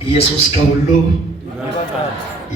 ኢየሱስ ከሁሉ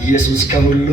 ኢየሱስ ከሁሉ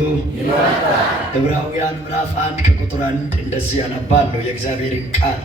ዕብራውያን ምዕራፍ 1 ከቁጥር 1 እንደዚህ ያነባለሁ የእግዚአብሔርን ቃል።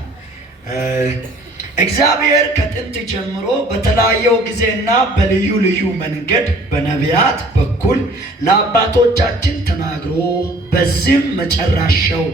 እግዚአብሔር ከጥንት ጀምሮ በተለያየው ጊዜና በልዩ ልዩ መንገድ በነቢያት በኩል ለአባቶቻችን ተናግሮ በዚህም መጨረሻው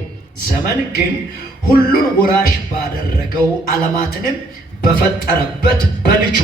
ዘመን ግን ሁሉን ወራሽ ባደረገው ዓለማትንም በፈጠረበት በልጁ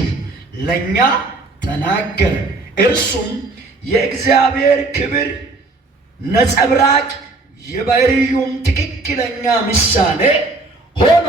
ለኛ ተናገረ። እርሱም የእግዚአብሔር ክብር ነጸብራቅ የባሕርዩም ትክክለኛ ምሳሌ ሆኖ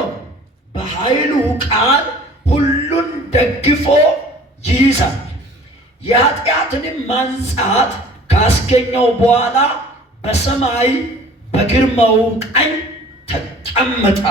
በኃይሉ ቃል ሁሉን ደግፎ ይይዛል። የኃጢአትንም ማንጻት ካስገኘው በኋላ በሰማይ በግርማው ቀኝ ተቀመጠ።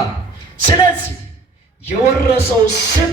ስለዚህ የወረሰው ስም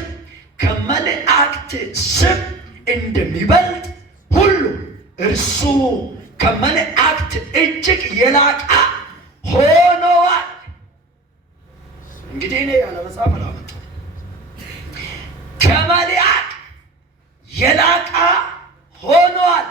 ከመላእክት ስም እንደሚበልጥ ሁሉ እርሱ ከመላእክት እጅግ የላቀ ሆነዋል። እንግዲህ እኔ ያለ መጽሐፍ አላመጣሁም። ከመላእክት የላቀ ሆነዋል።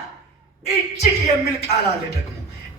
እጅግ የሚል ቃል አለ። ደግሞ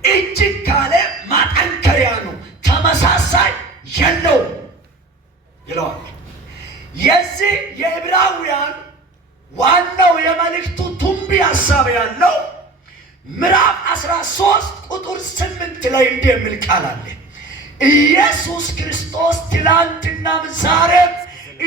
እጅግ ካለ ማጠንከሪያ ነው፣ ተመሳሳይ የለውም ይለዋል። የዚህ የዕብራውያን ዋናው የመልእክቱ ቱንቢ ሐሳብ ያለው ምዕራፍ 13 ቁጥር 8 ላይ እንዲህ የሚል ቃል አለ። ኢየሱስ ክርስቶስ ትላንትናም ዛሬም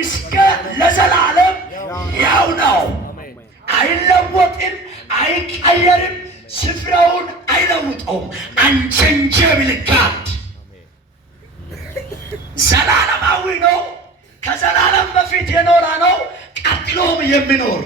እስከ ለዘላለም ያው ነው፣ አይለወጥም፣ አይቀየርም፣ ስፍራውን አይለውጠውም። አንቸንጀብል ጋድ ዘላለማዊ ነው። ከዘላለም በፊት የኖረ ነው፣ ቀጥሎም የሚኖር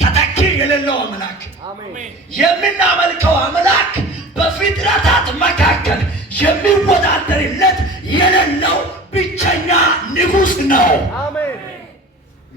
ተተኪ የሌለው አምላክ። የምናመልከው አምላክ በፍጥረታት መካከል የሚወዳደርለት የሌለው ብቸኛ ንጉሥ ነው።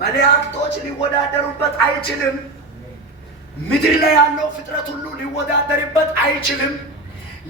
መላእክቶች ሊወዳደሩበት አይችልም። ምድር ላይ ያለው ፍጥረት ሁሉ ሊወዳደርበት አይችልም።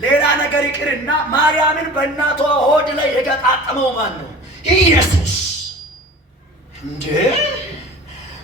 ሌላ ነገር ይቅርና ማርያምን በእናቷ ሆድ ላይ የገጣጠመው ማን ነው? ኢየሱስ። እንዴ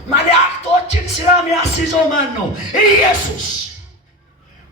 መላእክቶችን ስራ የሚያስይዘው ማን ነው? ኢየሱስ።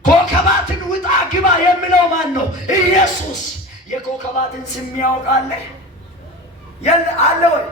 ኮከባትን ውጣ ግባ የሚለው ማን ነው? ኢየሱስ። የኮከባትን ስም ያውቃል የለ አለ ወይ?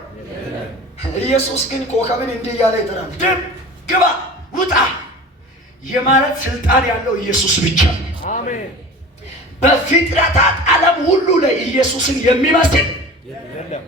ኢየሱስ ግን ኮከብን እንዲህ እያለ ይጠራል። ድብ ግባ ውጣ የማለት ስልጣን ያለው ኢየሱስ ብቻ ነው። አሜን። በፍጥረታት ዓለም ሁሉ ላይ ኢየሱስን የሚመስል የለም።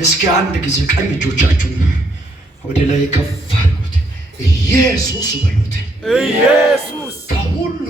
እስኪ አንድ ጊዜ ቀኝ እጆቻችሁን ወደ ላይ ከፍ አድርጉት። ኢየሱስ በሉት። ኢየሱስ ከሁሉ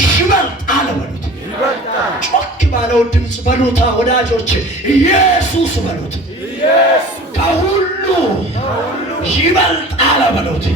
ይበልጣል በሉት። ጮክ ባለው ድምፅ በሉታ ወዳጆች፣ ኢየሱስ በሉት። ከሁሉ ይበልጣል በሉት።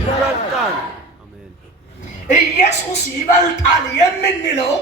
ኢየሱስ ይበልጣል የምንለው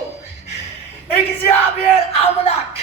እግዚአብሔር አምላክ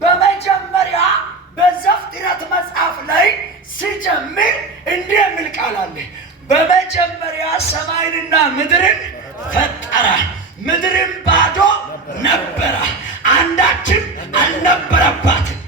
በመጀመሪያ በዘፍጥረት መጽሐፍ ላይ ሲጀምር እንዲህ የሚል ቃል አለ። በመጀመሪያ ሰማይንና ምድርን ፈጠረ፣ ምድርን ባዶ ነበረ፣ አንዳችም አልነበረባትም።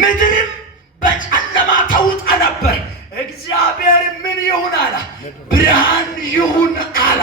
ምድርም በጨለማ ተውጣ ነበር። እግዚአብሔር ምን ይሁን አለ? ብርሃን ይሁን አለ።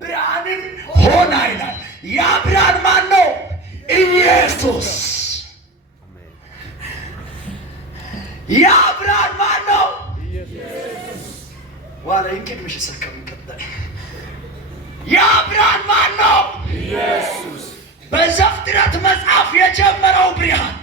ብርሃንም ሆነ ይላል። ያ ብርሃን ማን ነው? ኢየሱስ። ያ ብርሃን ማን ነው? ዋላ ይንከድ ምሽ ሰከም ከበደ። ያ ብርሃን ማን ነው? ኢየሱስ። በዘፍጥረት መጽሐፍ የጀመረው ብርሃን።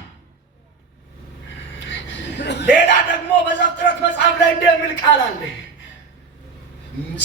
ሌላ ደግሞ በዘፍጥረት መጽሐፍ ላይ እንደሚል ቃል አለ።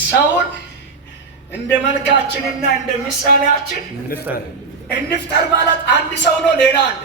ሰውን እንደ መልካችንና እንደ ምሳሌያችን እንፍጠር ማለት አንድ ሰው ነው። ሌላ አለ።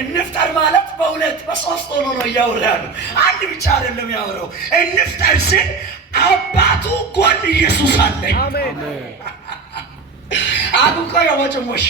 እንፍጠር ማለት በሁለት በሶስት ሆኖ ነው እያወራ ያለው። አንድ ብቻ አይደለም ያወራው። እንፍጠር ሲል አባቱ ጎን ኢየሱስ አለ። አሜን። አቡካ ያወጭሞሽ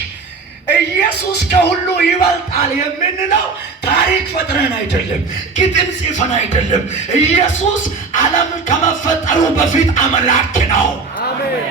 ኢየሱስ ከሁሉ ይበልጣል የምንለው ታሪክ ፈጥረን አይደለም፣ ግጥም ጽፈን አይደለም። ኢየሱስ ዓለም ከመፈጠሩ በፊት አምላክ ነው። አሜን።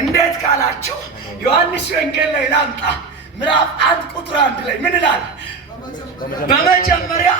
እንዴት ካላችሁ ዮሐንስ ወንጌል ላይ ላምጣ። ምዕራፍ 1 ቁጥር 1 ላይ ምን ይላል? በመጀመሪያ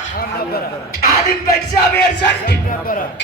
ቃልም በእግዚአብሔር ዘንድ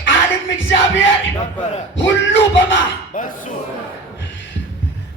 ቃልም እግዚአብሔር ሁሉ በማ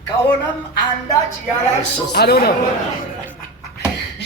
ከሆነም አንዳች ያለ እርሱ አልሆነም።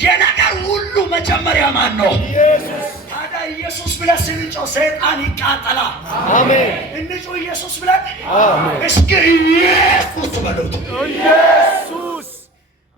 የነገር ሁሉ መጀመሪያ ማን ነው? ኢየሱስ። ታዲያ ኢየሱስ ብለን ስንጮህ ሰይጣን ይቃጠላል። አሜን። እንጩህ ኢየሱስ ብለን አሜን። እስኪ ኢየሱስ በሉት። ኢየሱስ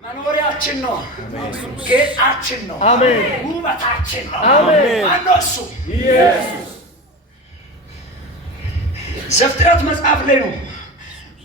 መኖሪያችን ነው፣ ጌጣችን ነው፣ አሜን። ውበታችን ነው፣ አሜን። ማን ነው እሱ? ኢየሱስ። ዘፍጥረት መጽሐፍ ላይ ነው።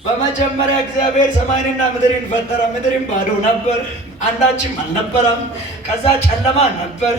በመጀመሪያ እግዚአብሔር ሰማይንና ምድርን ፈጠረ። ምድርን ባዶ ነበር፣ አንዳችም አልነበረም። ከዛ ጨለማ ነበር።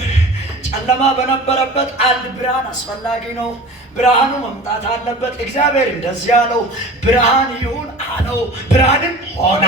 ጨለማ በነበረበት አንድ ብርሃን አስፈላጊ ነው። ብርሃኑ መምጣት አለበት። እግዚአብሔር እንደዚህ አለው፣ ብርሃን ይሁን አለው። ብርሃንም ሆነ።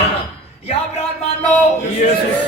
ያ ብርሃን ማን ነው? ኢየሱስ።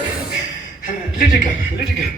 ልድገም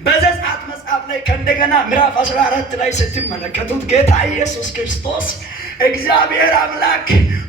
በዘጸአት መጽሐፍ ላይ ከእንደገና ምዕራፍ 14 ላይ ስትመለከቱት ጌታ ኢየሱስ ክርስቶስ እግዚአብሔር አምላክ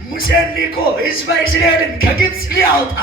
ሙሴን ልኮ ሕዝበ እስራኤልን ከግብፅ ሊያወጣ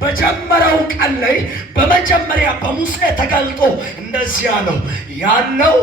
በጀመረው ቀን ላይ በመጀመሪያ በሙሴ ተገልጦ እንደዚህ አለው፣ ያለው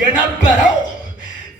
የነበረው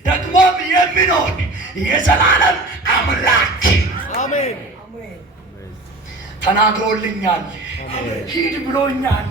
ደግሞም የሚኖር የዘላለም አምላክ አሜን ተናግሮልኛል፣ ሂድ ብሎኛል።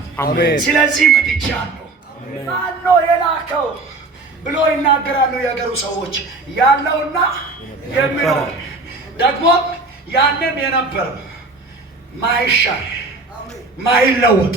ስለዚህ መጥቻለሁ። ማነው የላከው ብሎ ይናገራሉ የሀገሩ ሰዎች። ያለውና የሚኖር ደግሞም ያንም የነበረው ማይሻር ማይለወጥ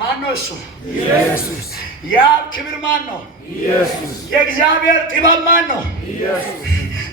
ማን ነው? እሱ ኢየሱስ። ያ ክብር ማን ነው? ኢየሱስ። የእግዚአብሔር ጥበብ ማን ነው? ኢየሱስ።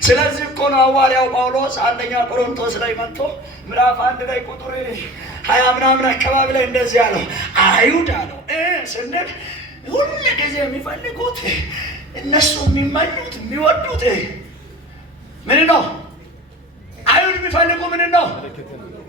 ስለዚህ እኮ ነው ሐዋርያው ጳውሎስ አንደኛ ቆሮንቶስ ላይ መጥቶ ምዕራፍ 1 ላይ ቁጥር 20 ምናምን አካባቢ ላይ እንደዚህ አለው፣ አይሁድ አለው ስንል ሁሉ ጊዜ የሚፈልጉት እነሱ የሚመኙት የሚወዱት ምን ነው? አይሁድ የሚፈልጉ ምን ነው?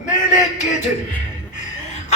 ምልክትን።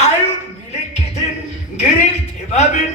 አይሁድ ምልክትን፣ ግሪክ ጥበብን፣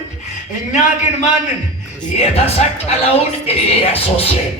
እኛ ግን ማንን? የተሰቀለውን ኢየሱስን።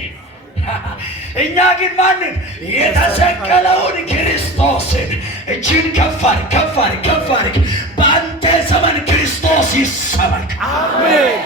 እኛ ግን ማንን? የተሰቀለውን ክርስቶስን። እጅን ከፍ አድርግ። በአንተ ዘመን ክርስቶስ ይሰበክ። አሜን።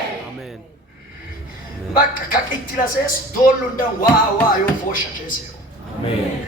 በቃ ከቅትለሴስ ዶሉ እንደ ዋዋ ዮፎሸ ኬሴ አሜን።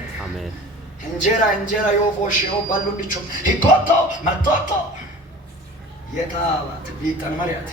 እንጀራ ዮፎሸ ባሉንቹ ሂኮቶ መቶቶ የታባት ቢጠን መሪያት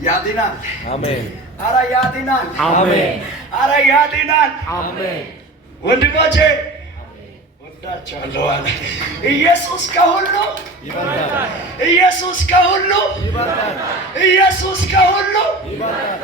ያድናል። አሜን። አረ ያድናል። አሜን። አረ ያድናል። አሜን። ወንድሞቼ ወዳቻለሁ አለ። ኢየሱስ ከሁሉ ይበልጣል። ኢየሱስ ከሁሉ ይበልጣል። ኢየሱስ ከሁሉ ይበልጣል።